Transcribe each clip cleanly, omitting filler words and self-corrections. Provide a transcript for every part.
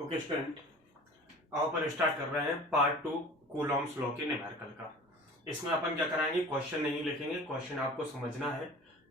Okay student, अब अपन start कर रहे हैं पार्ट 2 कूलॉम्स लॉ के न्यूमेरिकल का। इसमें अपन क्या कराएंगे, क्वेश्चन नहीं लिखेंगे, क्वेश्चन आपको समझना है।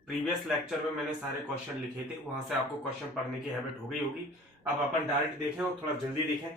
प्रीवियस लेक्चर में मैंने सारे क्वेश्चन लिखे थे, वहां से आपको क्वेश्चन पढ़ने की हैबिट हो गई होगी। अब अपन डायरेक्ट देखें और थोड़ा जल्दी देखें।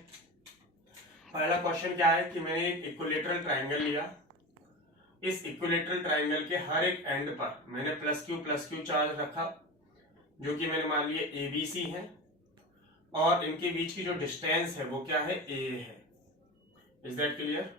पहला क्वेश्चन क्या है कि मैंने एक इक्विलेटरल ट्राइंगल लिया। इस इक्विलेटरल ट्राइंगल के हर एक एंड पर मैंने प्लस क्यू चार्ज रखा, जो कि मैंने मान लिया ABC है, और इनके बीच की जो डिस्टेंस है वो क्या है, A है। Is that clear?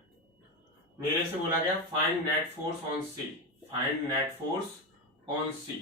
मेरे से बोला गया find net force on C. Find net force on C.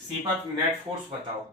C पर नेट फोर्स बताओ।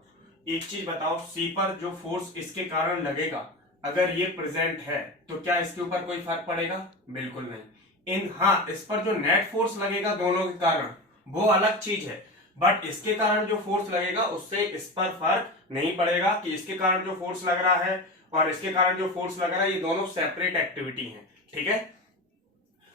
एक चीज बताओ, सी पर जो फोर्स इसके कारण लगेगा, अगर ये प्रेजेंट है तो क्या इसके ऊपर कोई फर्क पड़ेगा? बिल्कुल नहीं। हाँ, इस पर जो नेट फोर्स लगेगा दोनों के कारण, वो अलग चीज है, बट इसके कारण जो फोर्स लगेगा उससे इस पर फर्क नहीं पड़ेगा कि इसके कारण जो फोर्स लग रहा है और इसके कारण जो फोर्स लग रहा है, ये दोनों सेपरेट एक्टिविटी है। ठीक है,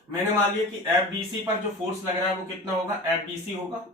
मैंने मान लिया कि FBC पर जो फोर्स लग रहा है वो कितना होगा, FBC होगा,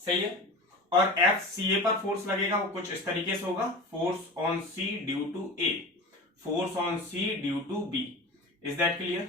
सही है। और FCA पर फोर्स लगेगा वो कुछ इस तरीके से होगा, force on C due to A, force on C due to B। Is that clear?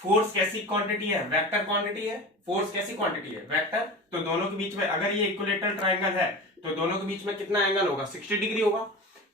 Force कैसी क्वांटिटी है? वेक्टर क्वांटिटी है। फोर्स कैसी क्वांटिटी है? वेक्टर। तो दोनों के बीच में, अगर ये इक्विलेटरल ट्रायंगल है तो दोनों के बीच में कितना एंगल होगा? 60 डिग्री होगा।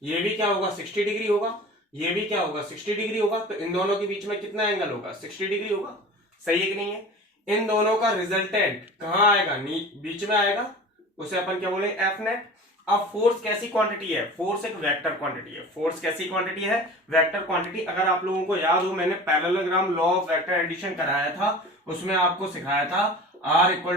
ये भी क्या होगा? 60 डिग्री होगा। ये भी क्या होगा? 60 डिग्री होगा। तो इन दोनों के बीच में कितना एंगल होगा? 60 डिग्री होगा। सही है कि नहीं है? इन दोनों का रिजल्टेंट कहां आएगा? बीच में आएगा, उसे अपन क्या बोलेंगे? F net. अब फोर्स कैसी क्वांटिटी है? फोर्स एक वेक्टर क्वांटिटी है। फोर्स कैसी क्वांटिटी है? Vector quantity. अगर आप लोगों को याद हो, मैंने parallelogram law of vector addition कराया था, उसमें आपको सिखाया था R equal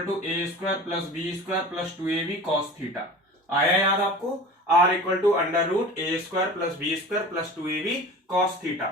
to A square plus B square plus 2ab cos theta. आया याद आपको? R equal to under root A square plus B square plus 2ab cos theta.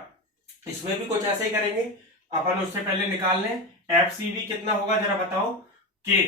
इसमें भी कुछ ऐसे ही करेंगे अपन। उससे पहले निकाल लें FCB कितना होगा, जरा बताओ। K,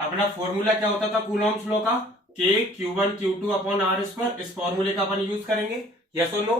अपना फॉर्मूला क्या होता था कूलॉम्स लॉ का? K Q1 Q2 upon R square. इस फॉर्मूले का अपन यूज करेंगे, यस और नो?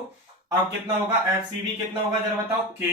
अब कितना होगा FCB, कितना होगा जरा बताओ? K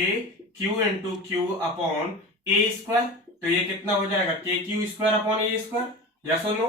Q into Q upon A square. तो ये कितना हो जाएगा? K Q square upon A square, yes और नो?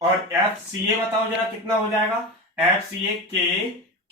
और FCA बताओ जरा कितना हो जाएगा? FCA K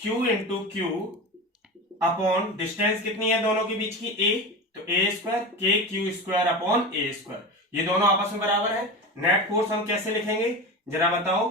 Q into Q upon distance कितनी है दोनों के बीच की? A, तो A square K Q square upon A square. ये दोनों आपस में बराबर है। नेट फोर्स हम कैसे लिखेंगे जरा बताओ?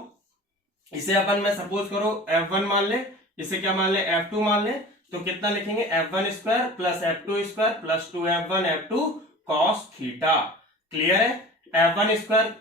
इसे अपन में सपोज करो F1 मान ले, इसे क्या मान ले? F2 मान ले। तो कितना लिखेंगे? F1 square plus F2 square plus 2F1 F2 cos theta. Clear है? F1 स्क्वायर,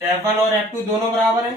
F1 और F2 दोनों बराबर है।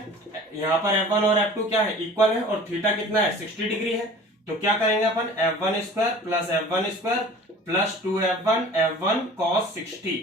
यहां पर F1 और F2 क्या है? इक्वल है। और थीटा कितना है? 60 डिग्री है। तो क्या करेंगे अपन? F1 square plus F1 square plus 2F1 F1 cos 60।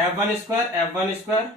F1 square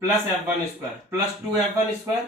plus F1 square plus 2F1 square,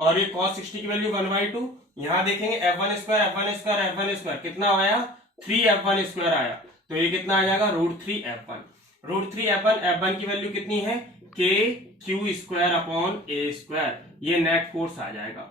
और ये cos 60 की वैल्यू 1/2। यहां देखेंगे F1 स्क्वायर कितना आया? 3F1 स्क्वायर आया। तो ये कितना आ जाएगा? √3F1। √3F1 की वैल्यू कितनी है? K Q square upon A square. ये नेट फोर्स आ जाएगा।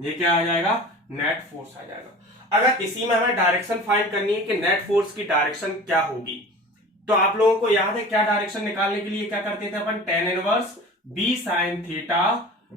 ये क्या आ जाएगा? नेट फोर्स आ जाएगा। अगर इसी में हमें डायरेक्शन फाइंड करनी है कि नेट फोर्स की डायरेक्शन क्या होगी, तो आप लोगों को याद है क्या डायरेक्शन निकालने के लिए क्या करते थे अपन? tan inverse B sin theta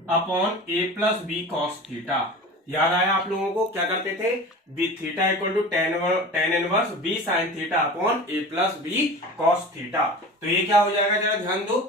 upon A plus B cos theta. याद आया आप लोगों को? क्या करते थे? B theta equal to tan inverse B sin theta upon A plus B cos theta. तो ये क्या हो जाएगा जरा ध्यान दो।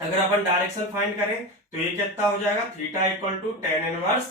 अगर अपन डायरेक्शन फाइंड करें तो ये कितना हो जाएगा? Theta equal to tan inverse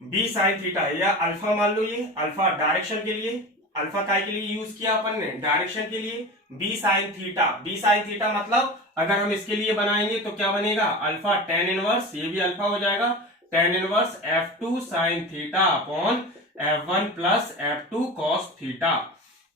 B sin theta, या अल्फा मान लो, ये अल्फा डायरेक्शन के लिए, अल्फा काय के लिए यूज किया अपन ने? डायरेक्शन के लिए। B sin theta, B sin theta मतलब अगर हम इसके लिए बनाएंगे तो क्या बनेगा? अल्फा tan इनवर्स, ये भी अल्फा हो जाएगा, tan inverse F2 sin theta upon F1 plus F2 cos theta.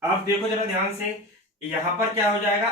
अब देखो जरा ध्यान से, यहां पर क्या हो जाएगा?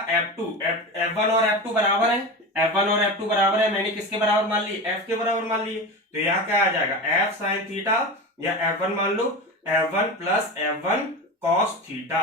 F1 और F2 बराबर है। F1 और F2 बराबर है, मैंने किसके बराबर मान ली? F के बराबर मान लिए। तो यहाँ क्या आ जाएगा? F sin थीटा, या F1 मान लो, F1 plus F1 cos theta.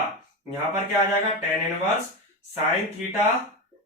यहां पर क्या आ जाएगा? tan inverse sin theta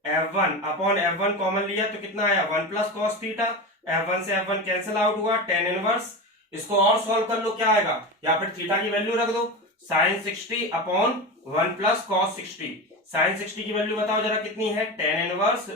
F1 upon F1 common लिया तो कितना आया? 1 प्लस cos थीटा। F1 से F1 कैंसिल आउट हुआ, tan इनवर्स। इसको और सॉल्व कर लो, क्या आएगा? या फिर थीटा की वैल्यू रख दो, sin 60 upon 1 plus cos 60। sin 60 की वैल्यू बताओ जरा कितनी है? tan इनवर्स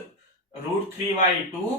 √3/2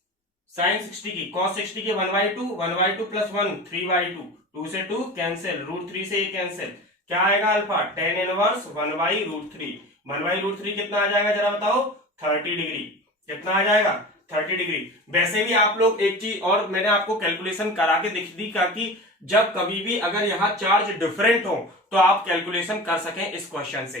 साइन 60 की, कॉस 60 की 1/2, 1/2 प्लस 1 3/2, 2 से 2 कैंसिल, √3 से ये कैंसिल, क्या आएगा अल्फा, tan इनवर्स 1/√3, 1/√3 कितना आ जाएगा जरा बताओ, 30 डिग्री, कितना आ जाएगा 30 डिग्री। वैसे भी आप लोग एक चीज और मैंने आपको कैलकुलेशन करा के दिख दी, ताकि जब कभी भी अगर यहाँ चार्ज डिफरेंट हो तो आप कैलकुलेशन कर सकें इस क्वेश्चन से।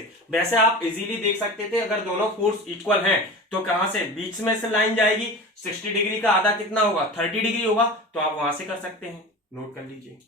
वैसे आप इजीली देख सकते थे, अगर दोनों फोर्स इक्वल हैं तो कहां से, बीच में से लाइन जाएगी, 60 डिग्री का आधा कितना होगा, 30 डिग्री होगा, तो आप वहां से कर सकते हैं, नोट कर लीजिए।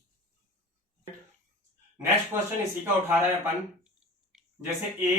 नेक्स्ट क्वेश्चन इसी का उठा रहे हैं अपन, जैसे ए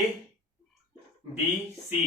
बी सी,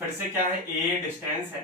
फिर से क्या है, ए डिस्टेंस है,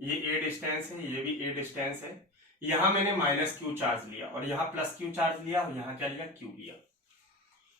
ये ए डिस्टेंस है, ये भी ए डिस्टेंस है, यहां मैंने माइनस क्यू चार्ज लिया और यहां प्लस क्यू चार्ज लिया और यहां क्या लिया, क्यू लिया।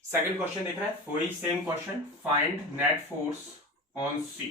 सेकंड क्वेश्चन देख रहा है, वही same question, find net force on C.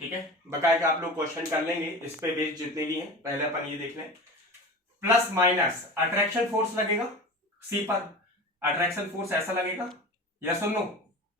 ठीक है, बकायदा आप लोग क्वेश्चन कर लेंगे, इस पे बेस्ड जितने भी हैं, पहले अपन ये देख लें। प्लस माइनस अट्रैक्शन फोर्स लगेगा सी पर, अट्रैक्शन फोर्स ऐसा लगेगा, या सुन लो,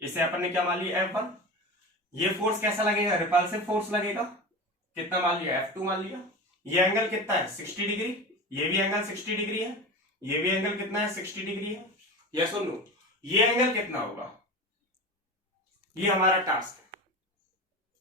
इसे अपन ने क्या मान लिया, F1। ये फोर्स कैसा लगेगा, रिपल्सिव फोर्स लगेगा, कितना मान लिया, F2 मान लिया। ये एंगल कितना है, 60 डिग्री, ये भी एंगल 60 डिग्री है, ये भी एंगल कितना है, 60 डिग्री है, या सुन लो, ये एंगल कितना होगा, ये हमारा टास्क,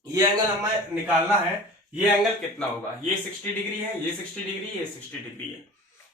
ये एंगल हमें निकालना है, ये एंगल कितना होगा, ये 60 डिग्री है, ये 60 डिग्री, ये 60 डिग्री है,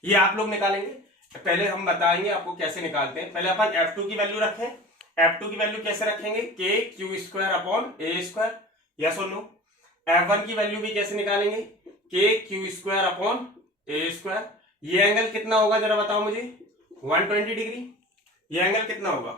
ये आप लोग निकालेंगे। पहले हम बताएंगे आपको कैसे निकालते हैं, पहले अपन F2 की वैल्यू रखें, F2 की वैल्यू कैसे रखेंगे, के क्यू स्क्वायर अपॉन ए स्क्वायर, या सुनो F1 की वैल्यू भी कैसे निकालेंगे, के क्यू स्क्वायर अपॉन ए स्क्वायर। ये एंगल कितना होगा जरा बताओ मुझे, 120 डिग्री, ये एंगल कितना होगा,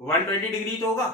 120 डिग्री तो होगा।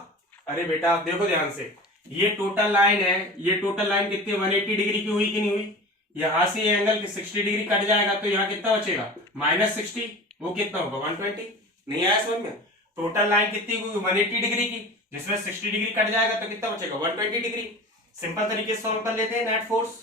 अरे बेटा देखो ध्यान से, ये टोटल लाइन है, ये टोटल लाइन कितनी 180 डिग्री की हुई कि नहीं हुई, यहां से ये एंगल 60 डिग्री कट जाएगा तो यहाँ कितना बचेगा, -60, वो कितना होगा 120। नहीं आया समझ में, टोटल लाइन कितनी हुई 180 डिग्री की, जिसमें 60 डिग्री कट जाएगा तो कितना बचेगा 120 डिग्री। सिंपल तरीके से सॉल्व कर लेते हैं। नेट फोर्स,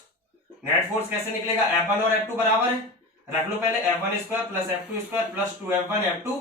नेट फोर्स कैसे निकलेगा, F1 और F2 बराबर है, रख लो पहले, F1 square plus F2 square plus 2F1 F2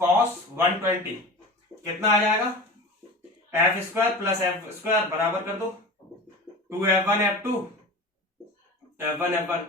cos 120, कितना आ जाएगा, F square plus F square बराबर कर दो, 2F1 F2 F1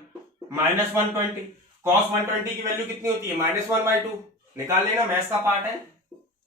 minus 120, cos 120 की वैल्यू कितनी होती है, -1/2, निकाल लेना, मैथ्स का पार्ट है।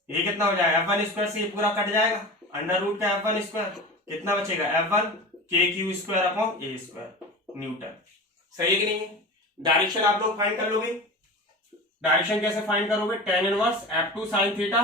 ये कितना हो जाएगा, F1 स्क्वायर से ये पूरा कट जाएगा, अंडर रूट का F1 स्क्वायर, कितना बचेगा F1 के क्यू स्क्वायर अपॉन ए स्क्वायर न्यूटन। सही है कि नहीं है। डायरेक्शन आप लोग फाइंड कर लोगे, डायरेक्शन कैसे फाइंड करोगे, tan inverse F2 sin theta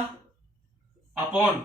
upon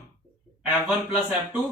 F1 plus F2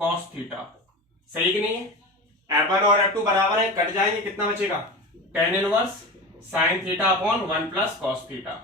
cos theta. सही कि नहीं है, F1 और F2 बराबर है, कट जाएंगे, कितना बचेगा, tan inverse sin theta upon 1 plus cos theta,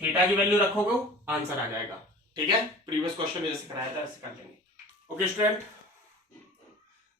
theta की वैल्यू रखोगे आंसर आ जाएगा। ठीक है, प्रीवियस क्वेश्चन में जैसे कराया था ऐसे कर लेंगे। ओके स्टूडेंट,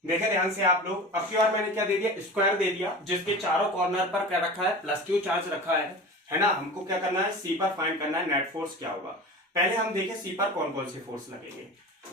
देखें ध्यान से आप लोग, अब की बार मैंने क्या दे दिया, स्क्वायर दे दिया, जिसके चारों कॉर्नर पर क्या रखा है, प्लस क्यू चार्ज रखा है ना। हमको क्या करना है, सी पर फाइंड करना है नेट फोर्स क्या होगा। पहले हम देखें सी पर कौन कौन से फोर्स लगेंगे।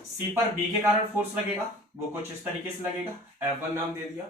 सी पर बी के कारण फोर्स लगेगा, वो कुछ इस तरीके से लगेगा, F1 नाम दे दिया।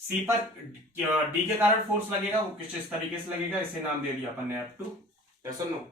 सी पर डी के कारण फोर्स लगेगा, वो कुछ इस तरीके से लगेगा, इसे नाम दे दिया अपन ने F2। सुनो,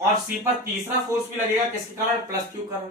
और सी पर तीसरा फोर्स भी लगेगा, किसके कारण, प्लस क्यू कारण।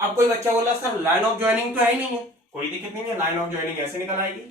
अब कोई बच्चा बोला सर लाइन ऑफ ज्वाइनिंग तो है ही नहीं है, कोई दिक्कत नहीं है, लाइन ऑफ ज्वाइनिंग ऐसे निकल आएगी,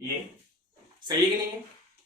ये सही है कि नहीं है।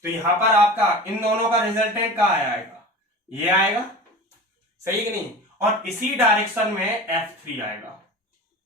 तो यहां पर आपका इन दोनों का रिजल्टेंट कहाँ आएगा, ये आएगा, सही है कि नहीं। और इसी डायरेक्शन में F3 आएगा,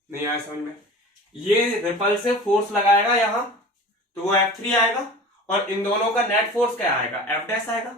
नहीं आया समझ में, ये रिपल्सिव फोर्स लगाएगा यहां तो वो F3 आएगा, और इन दोनों का नेट फोर्स क्या आएगा, F डैश आएगा।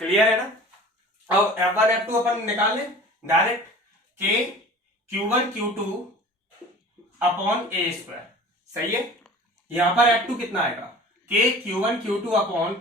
क्लियर है ना। अब F1 F2 अपन निकाल ले डायरेक्ट, के Q1 Q2 अपॉन ए स्क्वायर, सही है। यहां पर F2 कितना आएगा, के Q1 Q2 अपॉन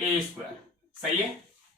ए स्क्वायर, सही है।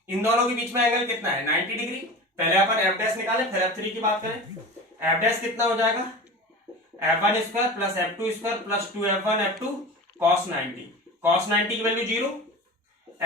इन दोनों के बीच में एंगल कितना है, 90 डिग्री। पहले अपन F डैश निकालें फिर F3 की बात करें। F डैश कितना हो जाएगा, F1 square plus F2 square plus 2F1 F2 cos 90, cos 90 की वैल्यू 0,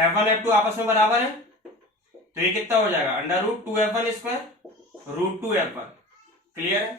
F1 F2 आपस में बराबर है, तो ये कितना हो जाएगा, under root 2F1 square root 2F1। Clear है,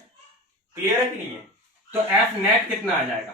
क्लियर है कि नहीं है। तो F नेट कितना आ जाएगा,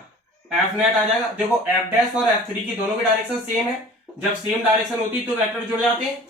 F नेट आ जाएगा, देखो F डैश और F3 की दोनों की डायरेक्शन सेम है, जब सेम डायरेक्शन होती है तो वेक्टर जुड़ जाते हैं,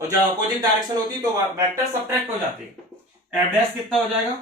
और जब अपोजिट डायरेक्शन होती है तो वेक्टर सब्ट्रैक्ट हो जाते हैं। F डैश कितना हो जाएगा,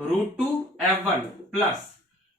√2 F1 प्लस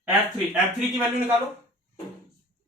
F3 की वैल्यू निकालो,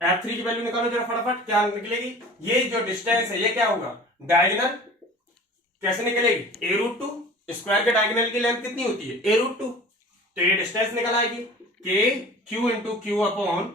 F3 की वैल्यू निकालो जरा फटाफट, क्या निकलेगी? ये जो डिस्टेंस है ये क्या होगा? डायगोनल। कैसे निकलेगी? a रूट टू, स्क्वायर के डायगोनल की लेंथ कितनी होती है? a रूट टू, तो ये डिस्टेंस निकल आएगी k q into Q upon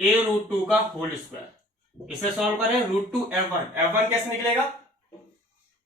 a root two का होल स्क्वायर। इसे सॉल्व करें, रूट टू f1 कैसे निकलेगा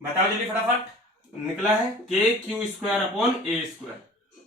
बताओ जल्दी फटाफट। निकला है k Q square upon a square,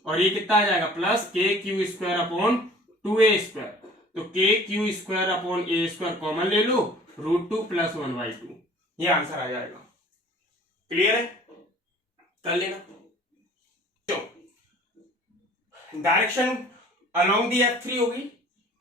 और ये कितना आ जाएगा? Plus k Q square upon 2a square. तो k Q square upon a square common ले लो, रूट टू प्लस 1/2, ये आंसर आ जाएगा। क्लियर है? कर लेना। डायरेक्शन अलोंग दी F3 होगी,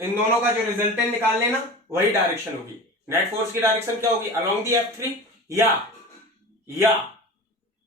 इन दोनों का जो रिजल्टेंट निकाल लेना वही डायरेक्शन होगी। नेट फोर्स की डायरेक्शन क्या होगी? अलोंग दी F3, या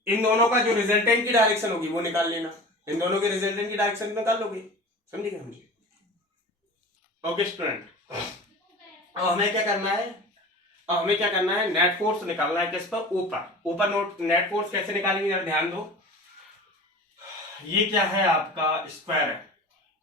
इन दोनों का जो रिजल्टेंट की डायरेक्शन होगी वो निकाल लेना। इन दोनों के रिजल्टेंट की डायरेक्शन निकाल लोगे, समझे क्या मुझे? ओके स्टूडेंट, अब हमें क्या करना है? नेट फोर्स निकालना है किस पर? ऊपर नोट। नेट फोर्स कैसे निकालेंगे जरा ध्यान दो। ये क्या है? आपका स्क्वायर है,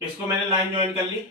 इसको मैंने लाइन ज्वाइन कर ली,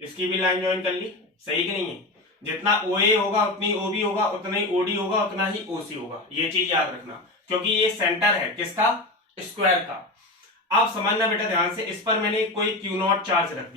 इसकी भी लाइन ज्वाइन कर ली, सही कि नहीं है? जितना OA होगा उतनी OB होगा, उतना ही OD होगा, उतना ही OC होगा। ये चीज याद रखना, क्योंकि ये सेंटर है किसका? स्क्वायर का। आप समझना बेटा ध्यान से, इस पर मैंने कोई Q0 चार्ज रख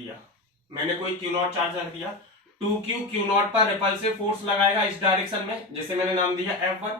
दिया, 2Q Q0 पर रिपल्सिव फोर्स लगाएगा इस डायरेक्शन में, जैसे मैंने नाम दिया F1।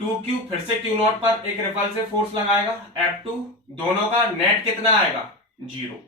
2Q फिर से Q0 पर एक रिपल्सिव फोर्स लगाएगा F2। दोनों का नेट कितना आएगा? 0।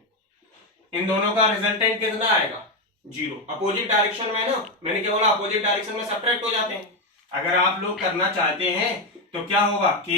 इन दोनों का रिजल्टेंट कितना आएगा? 0। अपोजिट डायरेक्शन में ना, मैंने क्या बोला? अपोजिट डायरेक्शन में सब्ट्रैक्ट हो जाते हैं। अगर आप लोग करना चाहते हैं तो क्या होगा? K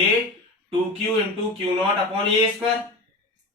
2Q into Q0 upon a square.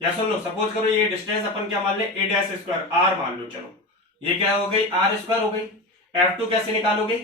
या सुन लो, सपोज करो ये डिस्टेंस अपन क्या मान ले? a डैश स्क्वायर r मान लो। चलो ये क्या हो गई? r स्क्वायर हो गई। F2 कैसे निकालोगे?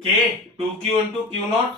K 2Q into Q0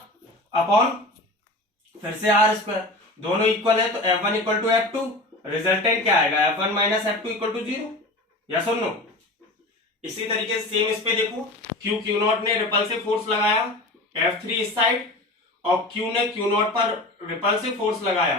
upon फिर से r स्क्वायर। दोनों इक्वल है तो F1 equal to F2, resultant क्या आएगा? F1 minus F2 equal to 0। या सुन लो, इसी तरीके से सेम इस पे देखो, Q0 ने रिपल्सिव फोर्स लगाया F3 इस साइड, और Q ने Q0 पर रिपल्सिव फोर्स लगाया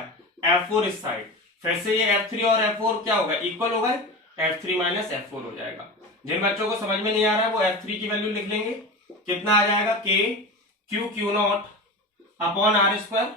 F4 इस साइड। फिर से ये F3 और F4 क्या होगा? इक्वल होगा, F3 माइनस F4 हो जाएगा। जिन बच्चों को समझ में नहीं आ रहा है वो F3 की वैल्यू लिख लेंगे, कितना आ जाएगा? K Q Q0 upon R square.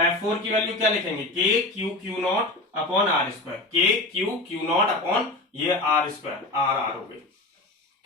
F4 की वैल्यू क्या लिखेंगे? K Q Q0 upon R square, K Q Q0 upon ये आर स्क्वायर, आर हो गई।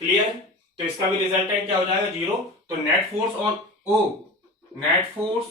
क्लियर? तो इसका भी रिजल्टेंट क्या हो जाएगा? 0। तो नेट फोर्स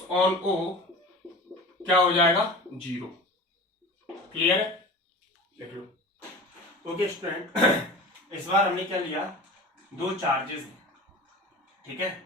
ऑन O क्या हो जाएगा? 0। क्लियर है? लिख लो। ओके स्टूडेंट, इस बार हमने क्या लिया? दो चार्जेस, ठीक है?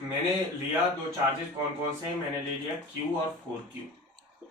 मैंने लिया दो चार्जेस, कौन कौन से हैं? मैंने ले लिया Q और 4Q,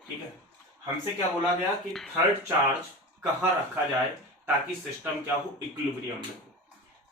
ठीक है? हमसे क्या बोला गया कि थर्ड चार्ज कहाँ रखा जाए ताकि सिस्टम क्या हो? इक्विलिब्रियम में हो।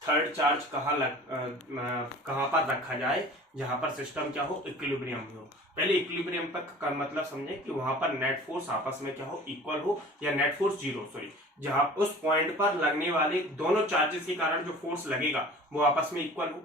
थर्ड चार्ज कहाँ पर रखा जाए जहां पर सिस्टम क्या हो? इक्विलिब्रियम में हो। पहले इक्विलिब्रियम का मतलब समझे कि वहां पर नेट फोर्स आपस में क्या हो? इक्वल हो, या नेट फोर्स 0, सॉरी, जहां उस पॉइंट पर लगने वाले दोनों चार्जेस के कारण जो फोर्स लगेगा वो आपस में इक्वल हो,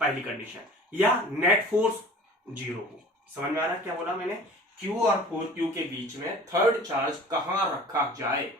पहली कंडीशन। या नेट फोर्स 0 हो। समझ में आ रहा है क्या बोला मैंने? Q और 4Q के बीच में थर्ड चार्ज कहां रखा जाए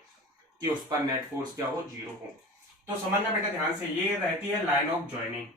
कि उस पर नेट फोर्स क्या हो? 0 हो। तो समझना बेटा ध्यान से, ये रहती है line of joining.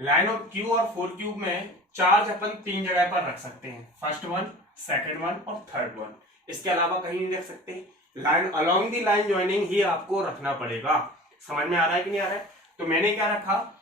Line of Q और 4Q में चार्ज अपन 3 जगह पर रख सकते हैं, फर्स्ट वन, सेकंड वन और थर्ड वन। इसके अलावा कहीं नहीं रख सकते। Line along the line joining ही आपको रखना पड़ेगा। समझ में आ रहा है कि नहीं आ रहा है? तो मैंने क्या रखा?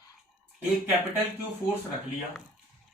एक कैपिटल Q फोर्स रख लिया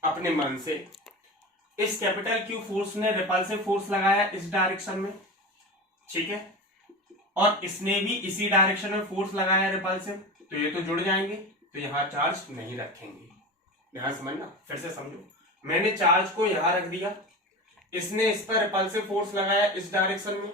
अपने मन से। इस कैपिटल Q फोर्स ने रिपल्सिव फोर्स लगाया इस डायरेक्शन में, ठीक है? और इसने भी इसी डायरेक्शन में फोर्स लगाया रिपल्सिव, तो ये तो जुड़ जाएंगे, तो यहां चार्ज नहीं रखेंगे। ध्यान समझना, फिर से समझो। मैंने चार्ज को यहां रख दिया, इसने इस पर रिपल्सिव फोर्स लगाया इस डायरेक्शन में,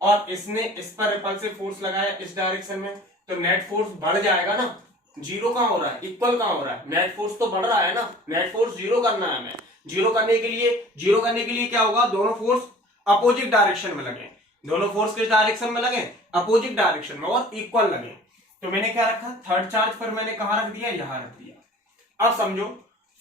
और इसने इस पर रिपल्सिव फोर्स लगाया इस डायरेक्शन में, तो नेट फोर्स बढ़ जाएगा ना। 0 कहां हो रहा है? इक्वल कहां हो रहा है? नेट फोर्स तो बढ़ रहा है ना। नेट फोर्स 0 करना है हमें। 0 करने के लिए क्या होगा? दोनों फोर्स अपोजिट डायरेक्शन में लगे। दोनों फोर्स किस डायरेक्शन में लगे? अपोजिट डायरेक्शन में, और इक्वल लगे। तो मैंने क्या रखा? थर्ड चार्ज पर मैंने कहां रख दिया? यहां रख दिया। अब समझो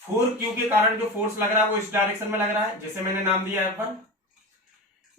4Q के कारण जो फोर्स लग रहा है वो इस डायरेक्शन में लग रहा है, जैसे मैंने नाम दिया F1।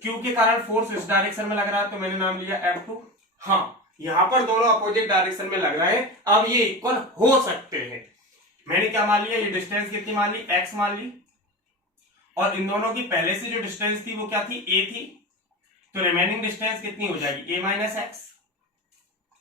Q के कारण फोर्स इस डायरेक्शन में लग रहा है तो मैंने नाम लिया F2। हाँ, यहां पर दोनों अपोजिट डायरेक्शन में लग रहे हैं, अब ये इक्वल हो सकते हैं। मैंने क्या मान लिया, ये डिस्टेंस कितनी मान ली, x मान ली, और इन दोनों की पहले से जो डिस्टेंस थी वो क्या थी, a थी, तो रिमेनिंग डिस्टेंस कितनी हो जाएगी, a माइनस एक्स।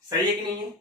सही है कि नहीं है।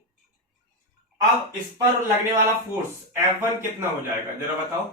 अब इस पर लगने वाला फोर्स F1 कितना हो जाएगा जरा बताओ,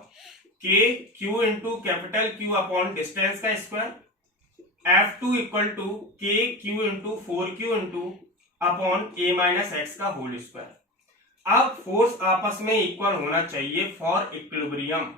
k q into capital Q upon distance का square, F2 equal to k q into 4q into upon a minus X का होल स्क्वायर। अब फोर्स आपस में इक्वल होना चाहिए फॉर इक्विलिब्रियम,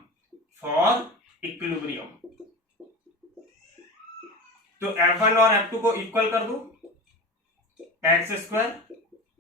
फॉर इक्विलिब्रियम। तो F1 और F2 को इक्वल कर दो, X square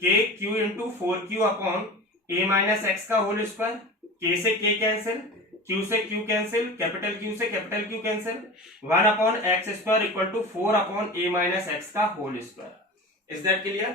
k q into 4q upon a minus X का होल स्क्वायर, k से k कैंसिल, q से q कैंसिल, कैपिटल Q से capital Q cancel, 1 upon X square equal to 4 upon a minus X का whole square. Is that clear.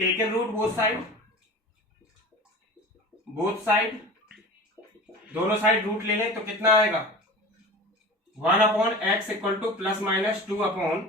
Taken root both side, both side, दोनों side root ले लें तो कितना आएगा, 1 upon X equal to plus minus 2 upon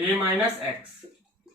a minus X.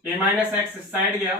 a minus X इस side गया,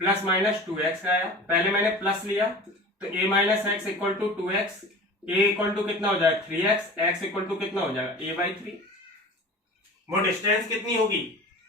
plus minus 2x आया, पहले मैंने प्लस लिया तो a minus x equal to 2x, a equal to कितना हो जाएगा 3x, x इक्वल टू कितना हो जाएगा a बाई 3। वो डिस्टेंस कितनी होगी,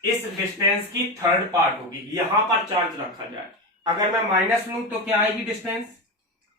इस डिस्टेंस की थर्ड पार्ट होगी। यहां पर चार्ज रखा जाए, अगर मैं माइनस लूं तो क्या आएगी distance,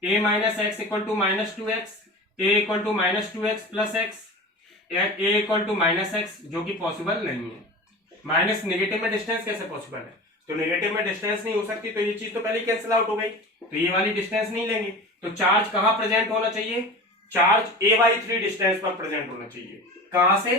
a minus x equal to minus 2x, a equal to minus 2x plus x, a equal to minus x, जो कि पॉसिबल नहीं है। माइनस नेगेटिव में डिस्टेंस कैसे पॉसिबल है, तो नेगेटिव में डिस्टेंस नहीं हो सकती, तो ये चीज तो पहले ही कैंसिल आउट हो गई, तो ये वाली डिस्टेंस नहीं लेंगे। तो चार्ज कहां प्रेजेंट होना चाहिए, चार्ज a/3 डिस्टेंस पर प्रेजेंट होना चाहिए। कहां से,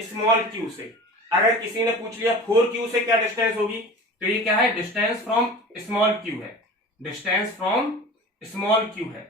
स्मॉल q से। अगर किसी ने पूछ लिया 4q से क्या डिस्टेंस होगी, तो ये क्या है, डिस्टेंस फ्रॉम स्मॉल q है, डिस्टेंस फ्रॉम स्मॉल q है।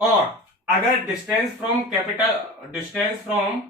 और अगर distance from capital, distance from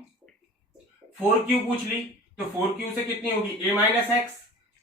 4q पूछ ली तो 4q से कितनी होगी, a माइनस एक्स,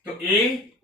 तो a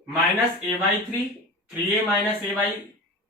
minus a by 3, 3a minus a by,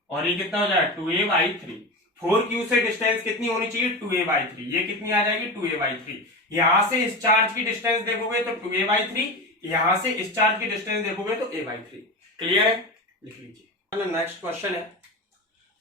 और ये कितना हो जाएगा 2a बाई 3। 4q से डिस्टेंस कितनी होनी चाहिए, 2a बाई 3, ये कितनी आ जाएगी 2a बाई 3। यहां से इस चार्ज की डिस्टेंस देखोगे तो 2a बाई 3, यहां से इस चार्ज की डिस्टेंस देखोगे तो a बाई 3। क्लियर है, लिख लीजिए। नेक्स्ट क्वेश्चन है,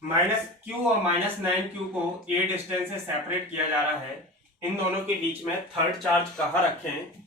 माइनस q और माइनस 9q को a डिस्टेंस से सेपरेट किया जा रहा है, इन दोनों के बीच में थर्ड चार्ज कहां रखें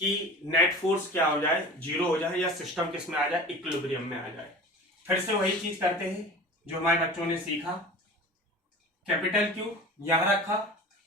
कि नेट फोर्स क्या हो जाए, जीरो हो जाए, या सिस्टम किस में आ जाए, इक्विलिब्रियम में आ जाए। फिर से वही चीज करते हैं जो हमारे बच्चों ने सीखा। कैपिटल Q यहां रखा,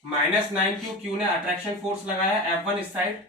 माइनस 9q, Q ने अट्रैक्शन फोर्स लगाया F1 इस साइड,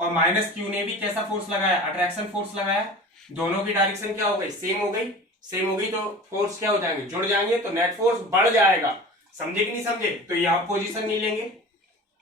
और माइनस Q ने भी कैसा फोर्स लगाया, अट्रैक्शन फोर्स लगाया। दोनों की डायरेक्शन क्या हो गई, सेम हो गई, सेम हो गई, तो फोर्स क्या हो जाएंगे, जुड़ जाएंगे, तो नेट फोर्स बढ़ जाएगा। समझे कि नहीं समझे, तो यहां पोजीशन नहीं लेंगे,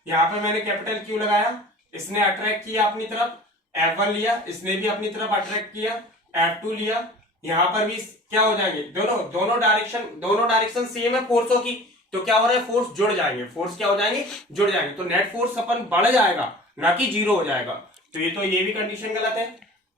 यहां पे मैंने कैपिटल Q लगाया, इसने अट्रैक्ट किया अपनी तरफ, F1 लिया, इसने भी अपनी तरफ अट्रैक्ट किया, F2 लिया, यहां पर भी क्या हो जाएंगे, दोनों डायरेक्शन सेम है फोर्सों की, तो क्या हो रहा है, फोर्स जुड़ जाएंगे, फोर्स क्या हो जाएंगे, जुड़ जाएंगे, तो नेट फोर्स अपन बढ़ जाएगा, ना कि जीरो हो जाएगा। तो ये भी कंडीशन गलत है।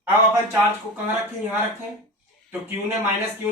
अब अपन चार्ज को कहां रखें, यहां रखें, तो Q ने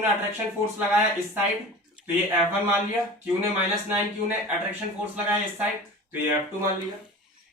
अट्रैक्शन फोर्स लगाया इस साइड, तो ये F1 मान लिया, Q ने माइनस 9q ने अट्रैक्शन फोर्स लगाया इस साइड, तो ये F2 मान लिया।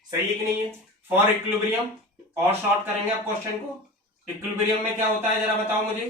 सही है कि नहीं है। फॉर इक्विलिब्रियम, और शॉर्ट करेंगे आप क्वेश्चन को। इक्विलिब्रियम में क्या होता है जरा बताओ मुझे,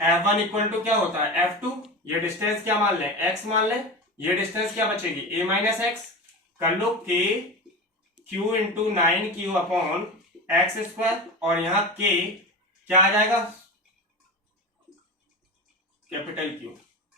F1 इक्वल टू क्या होता है F2, ये डिस्टेंस क्या मान लें, x मान लें, ये डिस्टेंस क्या बचेगी a माइनस एक्स, कर लो k q into 9q upon X square, और यहाँ k क्या आ जाएगा, कैपिटल Q,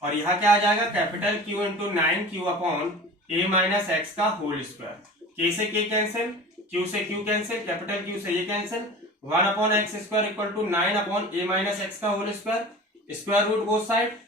और यहाँ क्या आ जाएगा, capital Q into 9q upon a minus X का होल स्क्वायर। k से k कैंसिल, q से q कैंसिल, कैपिटल Q से ये cancel, 1 upon X square equal to 9 upon a minus X का whole square, square root both side,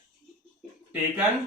taken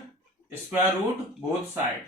square root both side.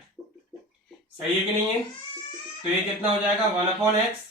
सही है कि नहीं है। तो ये कितना हो जाएगा, 1 upon X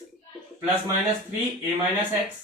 plus minus 3 a minus X,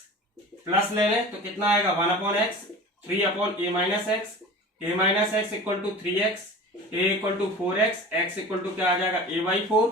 plus ले लें तो कितना आएगा, 1 upon X 3 upon a minus x equal to 3x, a equal to 4x, x equal to क्या आ जाएगा a बाई 4।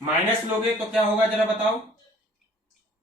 माइनस लोगे तो क्या होगा जरा बताओ,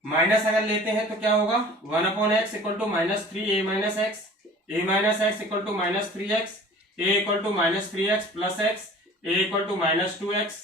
माइनस अगर लेते हैं तो क्या होगा, 1 upon X equal to minus 3 a minus x equal to minus 3x, a equal to minus 3x plus x, a equal to minus 2x,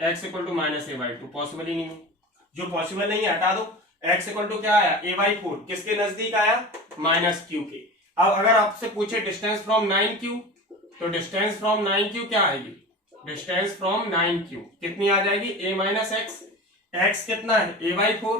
x equal to minus a by 2। Possible ही नहीं है, जो possible नहीं है हटा दो, x equal to क्या आया a/4, किसके नजदीक आया -q के। अब अगर आपसे पूछे डिस्टेंस फ्रॉम 9q, तो डिस्टेंस फ्रॉम 9q क्या आएगी, डिस्टेंस फ्रॉम 9q कितनी आ जाएगी a माइनस एक्स, x कितना है a/4,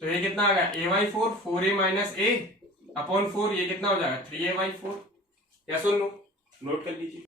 तो ये कितना आ गया a/4, 4a minus a upon 4, ये कितना हो जाएगा 3a/4। या सुन लो, नोट कर लीजिए।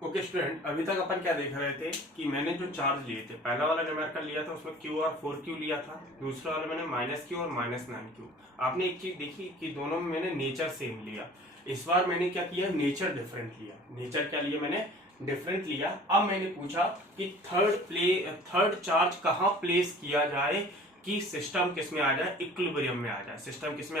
ओके स्टूडेंट, अभी तक अपन क्या देख रहे थे कि मैंने जो चार्ज लिए थे, पहला वाला न्यूमेरिकल लिया था उसमें q और 4q लिया था, दूसरा वाला मैंने -q और -9q। आपने एक चीज देखी कि दोनों में मैंने नेचर सेम लिया, इस बार मैंने क्या किया नेचर डिफरेंट लिया। नेचर क्या लिया मैंने डिफरेंट लिया। अब मैंने पूछा कि थर्ड चार्ज कहाँ प्लेस किया जाए कि सिस्टम किस में आ जाए, इक्विलिब्रियम में आ जाए, सिस्टम किस में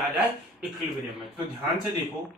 आ जाए इक्विलिब्रियम में। तो ध्यान से देखो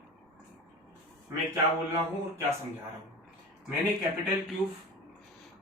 मैं क्या बोल रहा हूँ और क्या समझा रहा हूँ। मैंने कैपिटल Q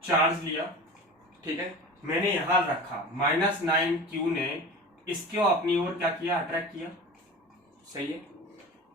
चार्ज लिया, ठीक है, मैंने यहां रखा, -9q ने इसको अपनी ओर क्या किया अट्रैक्ट किया, सही है,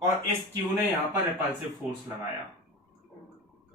और इस Q ने यहां पर रिपल्सिव फोर्स लगाया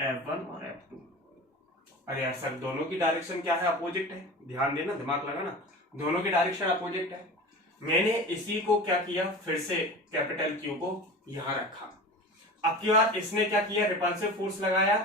F1 और F2। अरे यार सर दोनों की डायरेक्शन क्या है अपोजिट है, ध्यान देना दिमाग लगाना, दोनों की डायरेक्शन अपोजिट है। मैंने इसी को क्या किया फिर से कैपिटल Q को यहां रखा। अब की बार इसने क्या किया रिपल्सिव फोर्स लगाया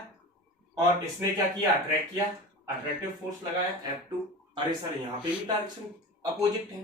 और इसने क्या किया अट्रैक्ट किया, अट्रैक्टिव फोर्स लगाया F2। अरे सर यहाँ पे भी डायरेक्शन अपोजिट है।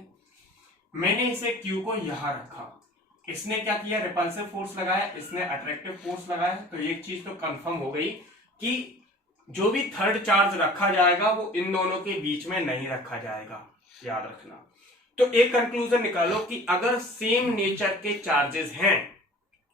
मैंने इसे Q को यहां रखा, इसने क्या किया रिपल्सिव फोर्स लगाया, इसने अट्रैक्टिव फोर्स लगाया। तो एक चीज तो कंफर्म हो गई कि जो भी थर्ड चार्ज रखा जाएगा वो इन दोनों के बीच में नहीं रखा जाएगा, याद रखना। तो एक कंक्लूजन निकालो कि अगर सेम नेचर के चार्जेस हैं,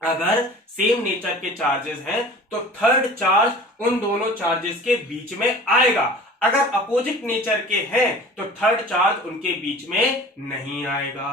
अगर सेम नेचर के चार्जेस हैं तो थर्ड चार्ज उन दोनों चार्जेस के बीच में आएगा। अगर अपोजिट नेचर के हैं तो थर्ड चार्ज उनके बीच में नहीं आएगा।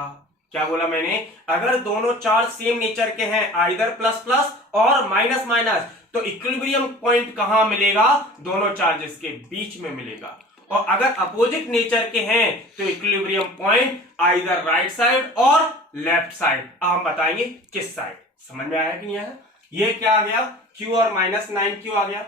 क्या बोला मैंने, अगर दोनों चार्ज सेम नेचर के हैं आइदर प्लस प्लस और माइनस माइनस, तो इक्विलिब्रियम पॉइंट कहां मिलेगा, दोनों चार्जेस के बीच में मिलेगा। और अगर अपोजिट नेचर के हैं तो equilibrium point either right side और लेफ्ट साइड। हम बताएंगे किस साइड। समझ में आया कि नहीं आया। ये क्या आ गया Q और -9q आ गया।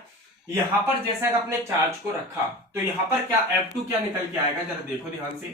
यहां पर जैसे अपने चार्ज को रखा तो यहां पर क्या F2 क्या निकल के आएगा, जरा देखो ध्यान से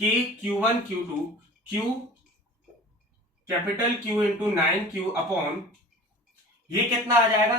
कि Q1 Q2 Q capital Q into 9q upon ये कितना आ जाएगा,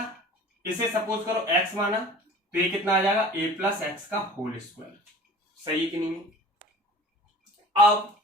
इसे सपोज करो x माना तो ये कितना आ जाएगा a प्लस एक्स का होल स्क्वायर। सही है कि नहीं। अब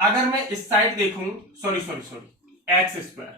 अगर मैं इस साइड देखूं, सॉरी एक्स स्क्वायर,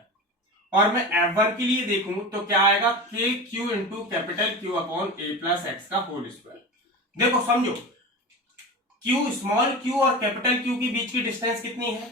और मैं F1 के लिए देखूं तो क्या आएगा के Q into capital Q upon a plus x का होल स्क्वायर। देखो समझो Q स्मॉल q और कैपिटल Q के बीच की डिस्टेंस कितनी है,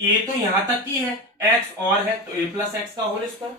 a तो यहां तक की है, x और है तो a प्लस एक्स का होल स्क्वायर,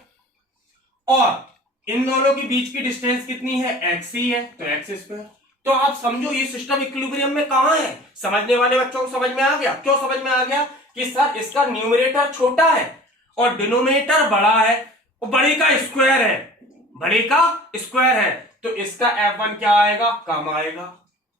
और इन दोनों के बीच की डिस्टेंस कितनी है x ही है तो एक्स स्क्वायर। तो आप समझो ये सिस्टम इक्विलिब्रियम में कहां है। समझने वाले बच्चों को समझ में आ गया। क्यों समझ में आ गया कि सर इसका न्यूमरेटर छोटा है और डिनोमिनेटर बड़ा है, और बड़े का स्क्वायर है, बड़े का स्क्वायर है, तो इसका F1 क्या आएगा, कम आएगा।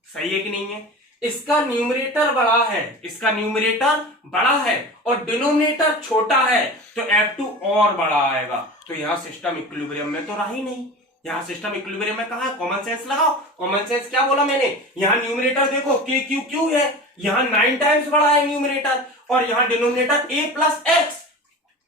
सही है कि नहीं है। इसका न्यूमरेटर बड़ा है, इसका न्यूमरेटर बड़ा है और डिनोमिनेटर छोटा है तो F2 और बड़ा आएगा। तो यहां सिस्टम इक्विलिब्रियम में तो रहा ही नहीं। यहां सिस्टम इक्विलिब्रियम में कहां है, कॉमन सेंस लगाओ। कॉमन सेंस क्या बोला मैंने, यहां न्यूमरेटर देखो के क्यू क्यू है, यहां 9 टाइम्स बड़ा है न्यूमरेटर, और यहां डिनोमिनेटर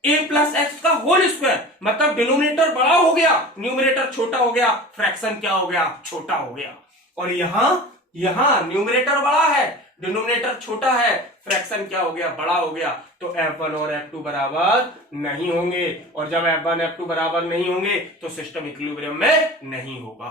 a प्लस एक्स का होल स्क्वायर, मतलब डिनोमिनेटर बड़ा हो गया, न्यूमरेटर छोटा हो गया, फ्रैक्शन क्या हो गया, छोटा हो गया। और यहां न्यूमरेटर बड़ा है, डिनोमिनेटर छोटा है, फ्रैक्शन क्या हो गया, बड़ा हो गया। तो F1 और F2 बराबर नहीं होंगे, और जब F1 F2 बराबर नहीं होंगे तो सिस्टम इक्विलिब्रियम में नहीं होगा।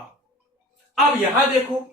अब यहां देखो,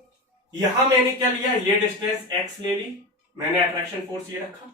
यहां मैंने क्या लिया, ये डिस्टेंस x ले ली, मैंने अट्रैक्शन फोर्स ये रखा,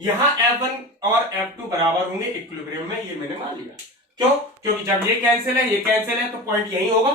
यहां F1 और F2 बराबर होंगे इक्विलिब्रियम में, ये मैंने मान लिया। क्यों, क्योंकि जब ये कैंसिल है ये कैंसिल है तो पॉइंट यही होगा,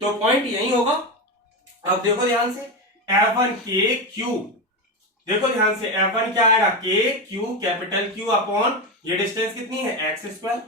तो पॉइंट यही होगा। अब देखो ध्यान से F1 के क्यू, देखो ध्यान से F1 क्या आएगा, के क्यू कैपिटल Q अपॉन ये डिस्टेंस कितनी है एक्स स्क्वायर,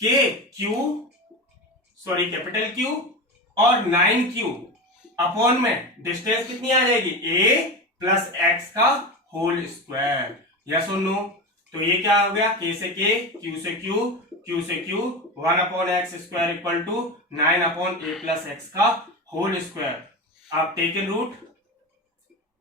के क्यू सॉरी कैपिटल Q और 9q अपॉन में डिस्टेंस कितनी आ जाएगी, a प्लस एक्स का होल स्क्वायर। या सुनो, तो ये क्या हो गया, k से k, q से q, q से q, 1/x square equal to 9/a plus x का होल स्क्वायर। अब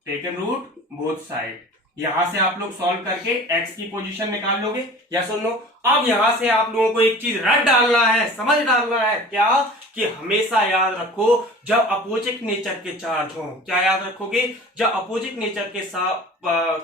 टेकन रूट बोथ साइड, यहां से आप लोग सॉल्व करके x की पोजीशन निकाल लोगे, या सुन लो। अब यहां से आप लोगों को एक चीज रट डालना है, समझ डालना है, क्या कि हमेशा याद रखो जब अपोजिट नेचर के चार्ज हो, क्या याद रखोगे, जब अपोजिट नेचर के साथ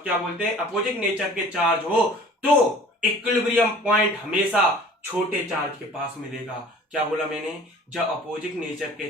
क्या बोलते हैं, अपोजिट नेचर के चार्ज हो तो इक्विलिब्रियम पॉइंट हमेशा छोटे चार्ज के पास मिलेगा। क्या बोला मैंने, जब अपोजिट नेचर के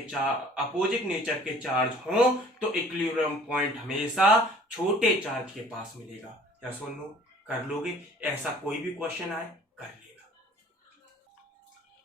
चार्ज हो तो इक्विलिब्रियम पॉइंट हमेशा छोटे चार्ज के पास मिलेगा। क्या सुन लो, कर लोगे, ऐसा कोई भी क्वेश्चन आए कर लेगा।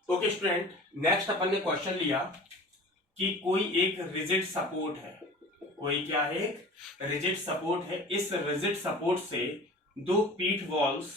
ओके स्टूडेंट, नेक्स्ट अपन ने क्वेश्चन लिया कि कोई एक रिजिड सपोर्ट है, कोई क्या है, रिजिड सपोर्ट है। इस रिजिड सपोर्ट से दो पीठ वॉल्स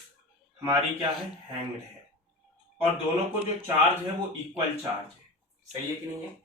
हमारी क्या है, हैंग्ड है, और दोनों को जो चार्ज है वो इक्वल चार्ज है, सही है कि नहीं है।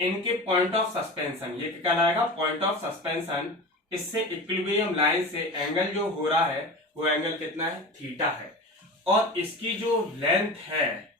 इनके पॉइंट ऑफ सस्पेंशन, ये क्या कहलाएगा, पॉइंट ऑफ सस्पेंशन। इससे इक्विलिब्रियम लाइन से एंगल जो हो रहा है वो एंगल कितना है, थीटा है, और इसकी जो लेंथ है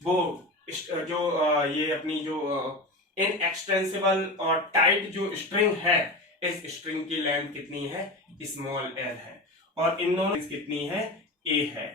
वो जो ये अपनी जो इनएक्सटेंसिबल और टाइट जो स्ट्रिंग है, इस स्ट्रिंग की लेंथ कितनी है, स्मॉल एल है, और इन दोनों कितनी है, ए है।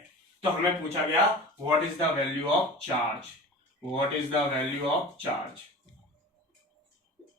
तो हमें पूछा गया what is the value of charge, what is the value of charge,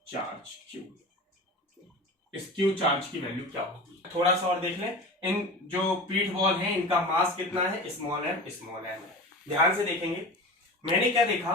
charge Q, इस क्यू चार्ज की वैल्यू क्या होगी। थोड़ा सा और देख लें, इन जो पीठ वॉल है इनका मास कितना है, स्मॉल एम है। ध्यान से देखेंगे, मैंने क्या देखा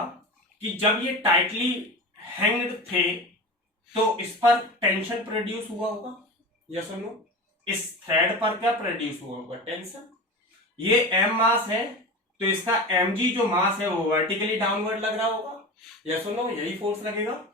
कि जब ये टाइटली हैंग्ड थे तो इस पर टेंशन प्रोड्यूस हुआ होगा, या सुनो, इस थ्रेड पर क्या प्रोड्यूस हुआ होगा, टेंशन। ये एम मास है तो इसका mg जो मास है वो वर्टिकली डाउनवर्ड लग रहा होगा, या सुनो, यही फोर्स लगेगा।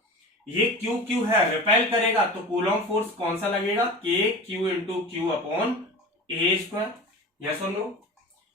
ये क्यू है, रिपेल करेगा तो कूलॉम फोर्स कौन सा लगेगा, के क्यू इंटू क्यू अपॉन ए स्क्वायर, या सुनो।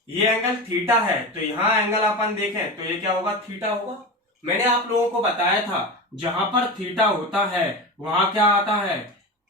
ये एंगल थीटा है तो यहां एंगल अपन देखें तो ये क्या होगा, थीटा होगा। मैंने आप लोगों को बताया था जहां पर थीटा होता है वहां क्या आता है,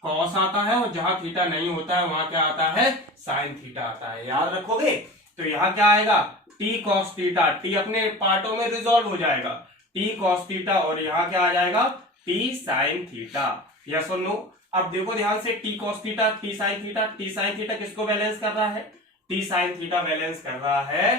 कॉस आता है, और जहां थीटा नहीं होता है वहां क्या आता है, साइन थीटा आता है। याद रखोगे तो यहां क्या आएगा, टी कॉस थीटा, टी अपने पार्टों में रिजॉल्व हो जाएगा, टी कॉस थीटा, और यहां क्या आ जाएगा, टी साइन थीटा, या सुनो। अब देखो ध्यान से, T cos theta, T sine theta किसको बैलेंस कर रहा है, टी साइन थीटा बैलेंस कर रहा है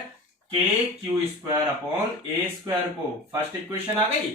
के क्यू स्क्वायर अपॉन ए स्क्वायर को, फर्स्ट इक्वेशन आ गई।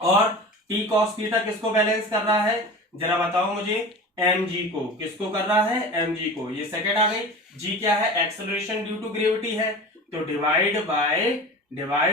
और टी कॉस थीटा किसको बैलेंस कर रहा है, जरा बताओ मुझे, एम जी को, किसको कर रहा है, एम जी को, ये सेकेंड आ गई। जी क्या है, एक्सेलरेशन ड्यू टू ग्रेविटी है, तो divide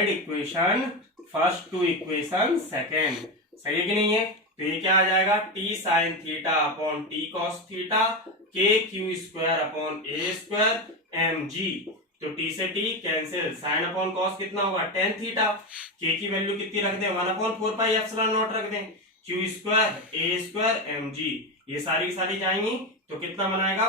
equation first to equation second, सही है कि नहीं है। तो ये क्या आ जाएगा, T sine theta upon T cos theta, के क्यू स्क्वायर अपॉन ए स्क्वायर एम जी, तो टी से T cancel, sine upon cos कितना होगा, टेन थीटा, के की वैल्यू कितनी रख दें, 1/4 पाई एप्सिलॉन नॉट रख दें, Q square A square M G, ये सारी सारी जाएंगी तो कितना बनाएगा,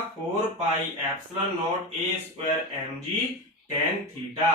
4 pi epsilon naught A square M G tan theta,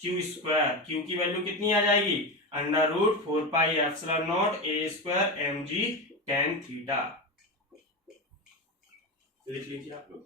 Q square, Q की वैल्यू कितनी आ जाएगी, √4 pi epsilon naught A square M G tan theta, लिख लीजिए आप लोग।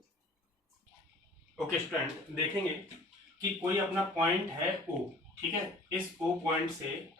ओके स्टूडेंट, देखेंगे कि कोई अपना पॉइंट है O, ठीक है, इस O पॉइंट से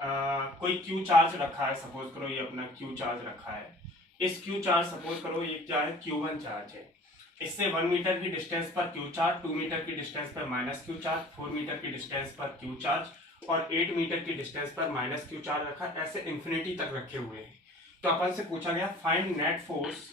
कोई Q चार्ज रखा है, सपोज करो ये अपना Q चार्ज रखा है। इस Q चार्ज सपोज करो ये क्या है, Q1 चार्ज है। इससे 1 मीटर की डिस्टेंस पर Q चार्ज, 2 मीटर की डिस्टेंस पर -Q चार्ज, 4 मीटर की डिस्टेंस पर Q चार्ज और 8 मीटर की डिस्टेंस पर -Q चार्ज रखा, ऐसे इन्फिनिटी तक रखे हुए हैं। तो अपन से पूछा गया find net force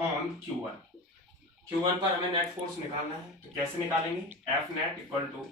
on Q1 पर हमें नेट फोर्स निकालना है, तो कैसे निकालेंगे, F net equal to,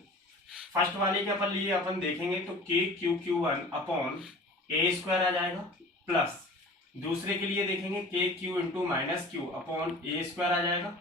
first वाले के अपन लिए अपन देखेंगे तो Q1 अपॉन ए स्क्वायर आ जाएगा, प्लस दूसरे के लिए देखेंगे KQ इंटू -Q अपॉन ए स्क्वायर आ जाएगा,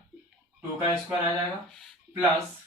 2 का स्क्वायर आ जाएगा, प्लस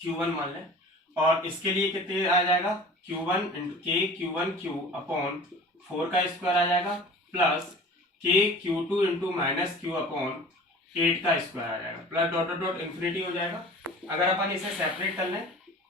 Q1 मान लें, और इसके लिए कितने आ जाएगा, KQ1Q अपॉन 4 का स्क्वायर आ जाएगा, plus KQ2 into -Q upon 8 का स्क्वायर आ जाएगा, प्लस डॉट डॉट इन्फिनिटी हो जाएगा। अगर अपन इसे सेपरेट कर लें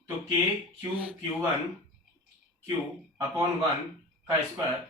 तो KQ1Q अपॉन 1 का square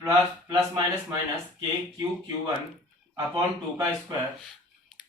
plus minus KQ1 upon 2 का स्क्वायर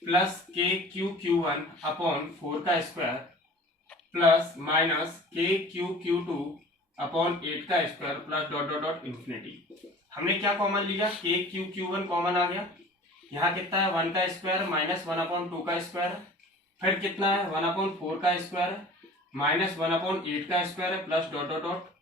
प्लस के क्यू क्यू वन अपॉन 4 का स्क्वायर प्लस माइनस के क्यू क्यू टू अपॉन 8 का square plus dot dot dot infinity. हमने क्या कॉमन लिया, के क्यू क्यू वन कॉमन आ गया। यहाँ कितना है 1 का स्क्वायर माइनस 1 अपॉन 2 का स्क्वायर है, फिर कितना है 1 अपॉन 4 का स्क्वायर है माइनस 1 अपॉन 8 का स्क्वायर है plus dot dot dot.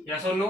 Yes और नो,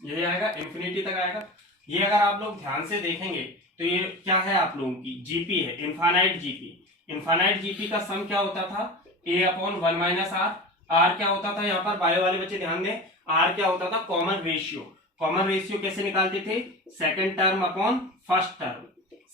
यही आएगा, इंफिनिटी तक आएगा। ये अगर आप लोग ध्यान से देखेंगे तो ये क्या है आप लोगों की जीपी है, इनफाइनाइट जीपी। इनफाइनाइट जीपी का सम क्या होता था, ए अपॉन 1 माइनस आर। आर क्या होता था, यहाँ पर बायो वाले बच्चे ध्यान दें, आर क्या होता था, कॉमन रेशियो। कॉमन रेशियो कैसे निकालते थे, second term upon first term,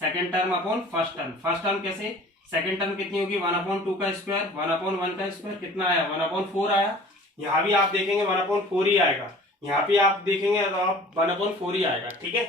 second term upon first term. First term कैसे, सेकंड टर्म कितनी होगी 1 अपॉन 2 का स्क्वायर, 1 अपॉन 1 का स्क्वायर कितना आया 1 अपॉन 4 आया। यहाँ भी आप देखेंगे 1 अपॉन 4 ही आएगा, यहाँ पे आप देखेंगे तो आप 1 अपॉन 4 ही आएगा। ठीक है,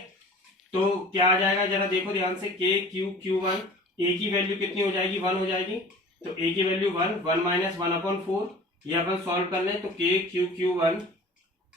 तो क्या आ जाएगा जरा देखो ध्यान से, के क्यू क्यू वन, ए की वैल्यू कितनी हो जाएगी 1 हो जाएगी, तो ए की वैल्यू 1 माइनस 1 अपॉन 4, ये अपन सॉल्व कर लें तो के Q Q one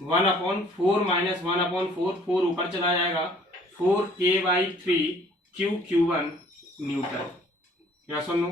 1 upon 4 minus 1 upon 4, 4 ऊपर चला जाएगा, 4k/3 Q Q one Newton. या सुनो,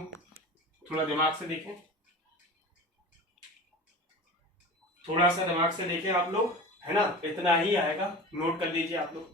थोड़ा दिमाग से देखें, थोड़ा सा दिमाग से देखें आप लोग, है ना, इतना ही आएगा, नोट कर लीजिए आप लोग।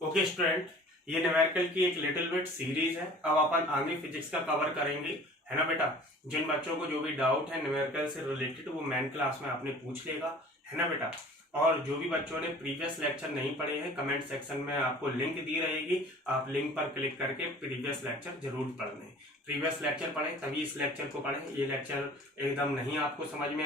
ओके स्टूडेंट, ये न्यूमेरिकल की एक लिटिल बिट सीरीज है। अब अपन आगे फिजिक्स का कवर करेंगे, है ना बेटा। जिन बच्चों को जो भी डाउट है न्यूमेरिकल से रिलेटेड वो मेन क्लास में आपने पूछ लेगा, है ना बेटा। और जो भी बच्चों ने प्रीवियस लेक्चर नहीं पढ़े हैं, कमेंट सेक्शन में आपको लिंक दी रहेगी, आप लिंक पर क्लिक करके प्रीवियस लेक्चर जरूर पढ़ लें। प्रीवियस लेक्चर पढ़ें तभी इस लेक्चर को पढ़ें, ये लेक्चर एकदम नहीं आपको समझ में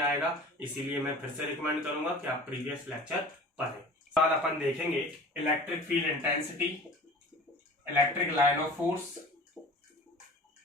आएगा, इसीलिए मैं फिर से रिकमेंड करूंगा कि आप प्रीवियस लेक्चर पढ़ें। बाद अपन देखेंगे electric field intensity, electric line of force,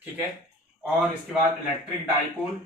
ठीक है, और इसके बाद इलेक्ट्रिक डाइपोल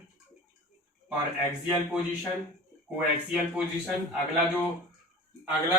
और एक्सियल पोजीशन, कोएक्सियल पोजीशन। अगला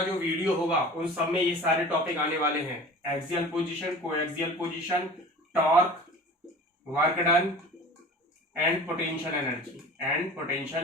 जो वीडियो होगा उन सब में ये सारे टॉपिक आने वाले हैं, axial position, coaxial position, torque, work done and potential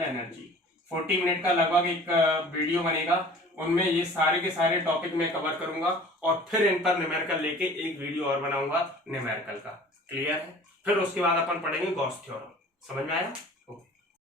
energy. 40 minute का लगभग एक वीडियो बनेगा, उनमें ये सारे के सारे टॉपिक मैं कवर करूंगा और फिर इन पर न्यूमेरिकल लेके एक वीडियो और बनाऊंगा न्यूमेरिकल का। क्लियर है, फिर उसके बाद अपन पढ़ेंगे गॉस थ्योरम। समझ में आया।